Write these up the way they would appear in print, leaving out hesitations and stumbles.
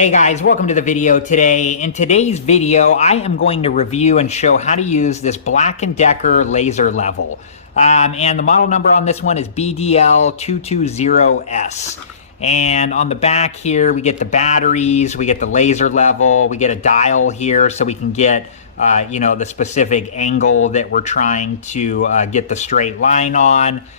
Hey guys, welcome to the video today. In today's video, I am going to review and show how to use this Black & Decker laser level. And the model number on this one is BDL220S. And on the back here, we get the batteries, we get the laser level, we get a dial here so we can get the specific angle that we're trying to get the straight line on.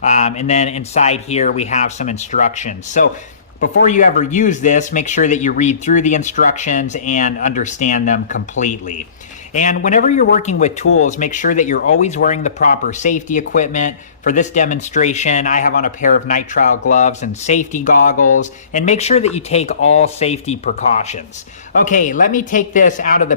And then inside here, we have some instructions. So before you ever use this, make sure that you read through the instructions and understand them completely. And whenever you're working with tools, make sure that you're always wearing the proper safety equipment. For this demonstration, I have on a pair of nitrile gloves and safety goggles, and make sure that you take all safety precautions. Okay, let me take this out of the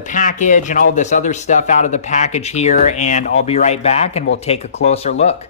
package and all this other stuff out of the package here, and I'll be right back and we'll take a closer look.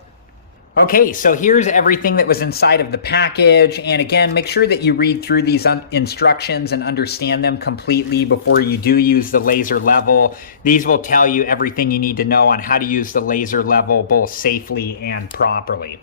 Okay, so here's everything that was inside of the package, and again, make sure that you read through these instructions and understand them completely before you do use the laser level. These will tell you everything you need to know on how to use the laser level both safely and properly.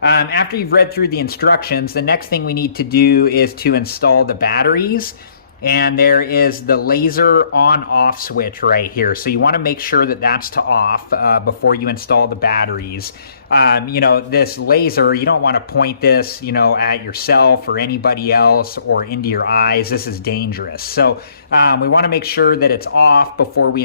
After you've read through the instructions, the next thing we need to do is to install the batteries. And there is the laser on-off switch right here. So you want to make sure that that's to off before you install the batteries. This laser, you don't want to point this, at yourself or anybody else or into your eyes. This is dangerous. So we want to make sure that it's off before we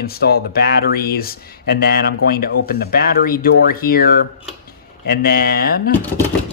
install the batteries. And then I'm going to open the battery door here. And then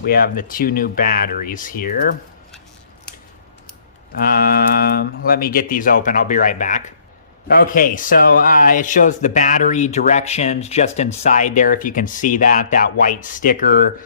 we have the two new batteries here. Let me get these open. I'll be right back. Okay, so it shows the battery directions just inside there, if you can see that white sticker.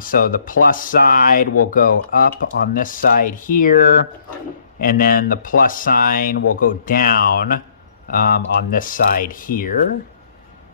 So the plus side will go up on this side here, and then the plus sign will go down on this side here.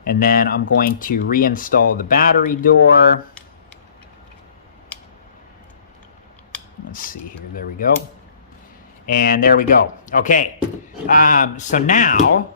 And then I'm going to reinstall the battery door. Let's see here. There we go. And there we go. Okay, so now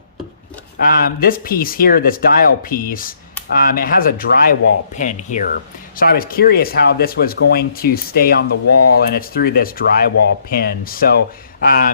this piece here, this dial piece, it has a drywall pin here. So I was curious how this was going to stay on the wall, and it's through this drywall pin. So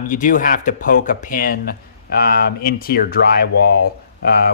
you do have to poke a pin into your drywall,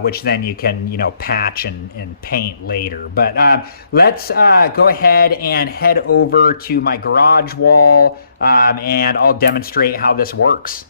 which then you can, patch and paint later. But let's go ahead and head over to my garage wall, and I'll demonstrate how this works.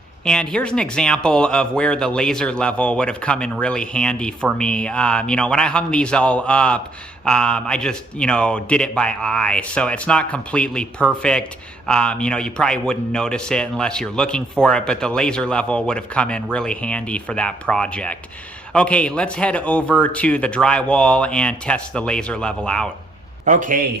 And here's an example of where the laser level would have come in really handy for me. When I hung these all up, I just, did it by eye. So it's not completely perfect. You probably wouldn't notice it unless you're looking for it, but the laser level would have come in really handy for that project. Okay, let's head over to the drywall and test the laser level out. Okay,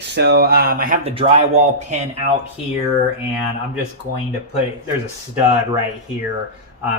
so I have the drywall pin out here, and I'm just going to put it, there's a stud right here,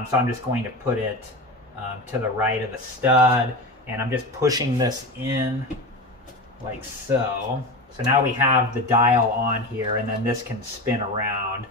so I'm just going to put it to the right of the stud, and I'm just pushing this in like so. So now we have the dial on here, and then this can spin around.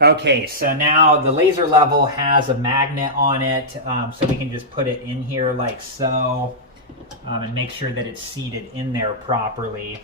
Okay, so now the laser level has a magnet on it, so we can just put it in here like so, and make sure that it's seated in there properly.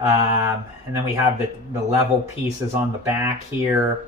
And then we have the level pieces on the back here.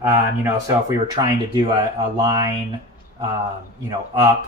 So if we were trying to do a line, up,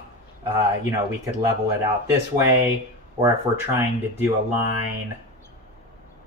we could level it out this way. Or if we're trying to do a line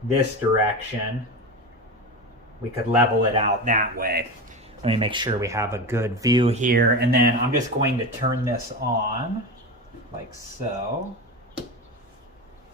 this direction, we could level it out that way. Let me make sure we have a good view here. And then I'm just going to turn this on like so.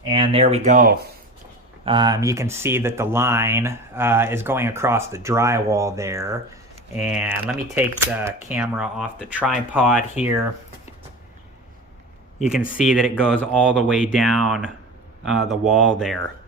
And there we go. You can see that the line is going across the drywall there. And let me take the camera off the tripod here. You can see that it goes all the way down the wall there.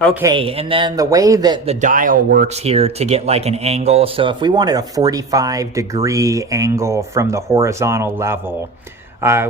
Okay, and then the way that the dial works here to get like an angle, so if we wanted a 45-degree angle from the horizontal level,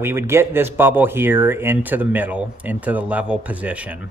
we would get this bubble here into the middle, into the level position,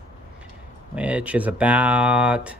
which is about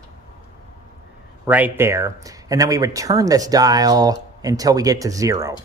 right there. And then we would turn this dial until we get to 0.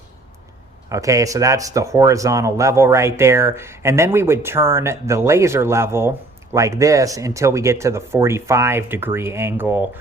Okay, so that's the horizontal level right there. And then we would turn the laser level like this until we get to the 45-degree angle,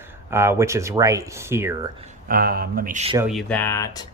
which is right here. Let me show you that.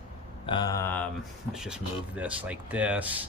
Let's just move this like this.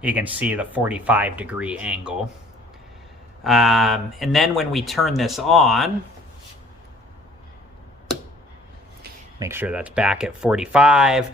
You can see the 45-degree angle. And then when we turn this on, make sure that's back at 45,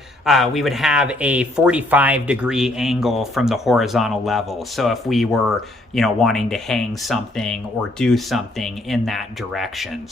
we would have a 45-degree angle from the horizontal level. So if we were, wanting to hang something or do something in that direction.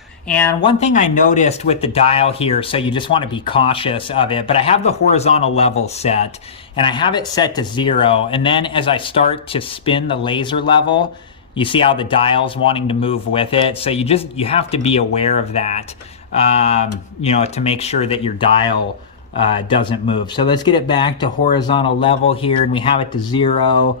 And one thing I noticed with the dial here, so you just want to be cautious of it, but I have the horizontal level set, and I have it set to 0, and then as I start to spin the laser level, you see how the dial's wanting to move with it. So you have to be aware of that, to make sure that your dial doesn't move. So let's get it back to horizontal level here, and we have it to 0,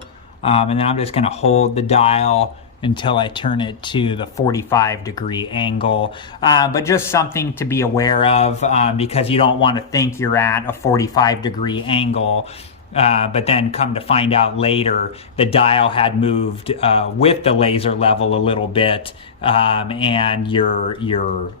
and then I'm just going to hold the dial until I turn it to the 45-degree angle. But just something to be aware of, because you don't want to think you're at a 45-degree angle, but then come to find out later the dial had moved with the laser level a little bit, and your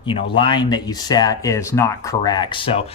line that you set is not correct. So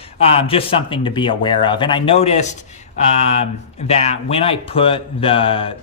just something to be aware of. And I noticed that when I put the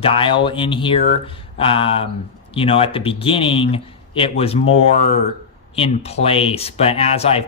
dial in here, at the beginning it was more in place, but as I've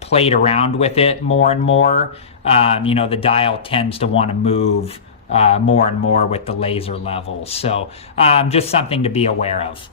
played around with it more and more, the dial tends to want to move more and more with the laser level. So just something to be aware of.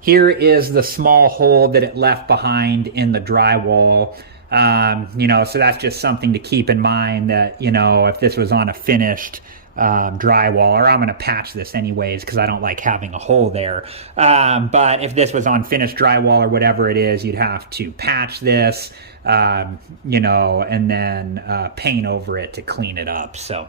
Here is the small hole that it left behind in the drywall. So that's just something to keep in mind, that if this was on a finished drywall, or I'm going to patch this anyways because I don't like having a hole there, but if this was on finished drywall or whatever it is, you'd have to patch this, and then paint over it to clean it up. So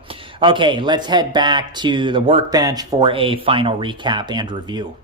okay, let's head back to the workbench for a final recap and review.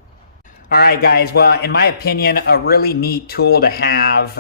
All right, guys, well, in my opinion, a really neat tool to have,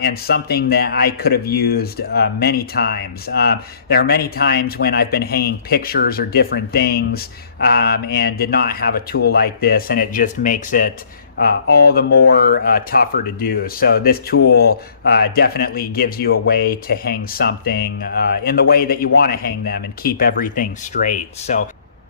and something that I could have used many times. There are many times when I've been hanging pictures or different things and did not have a tool like this, and it just makes it all the more tougher to do. So this tool definitely gives you a way to hang something in the way that you want to hang them and keep everything straight. So,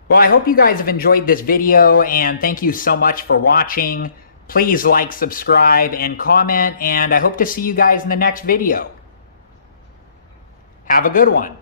well, I hope you guys have enjoyed this video, and thank you so much for watching. Please like, subscribe, and comment, and I hope to see you guys in the next video. Have a good one.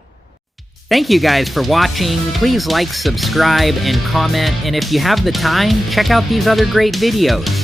Thank you guys for watching. Please like, subscribe, and comment, and if you have the time, check out these other great videos.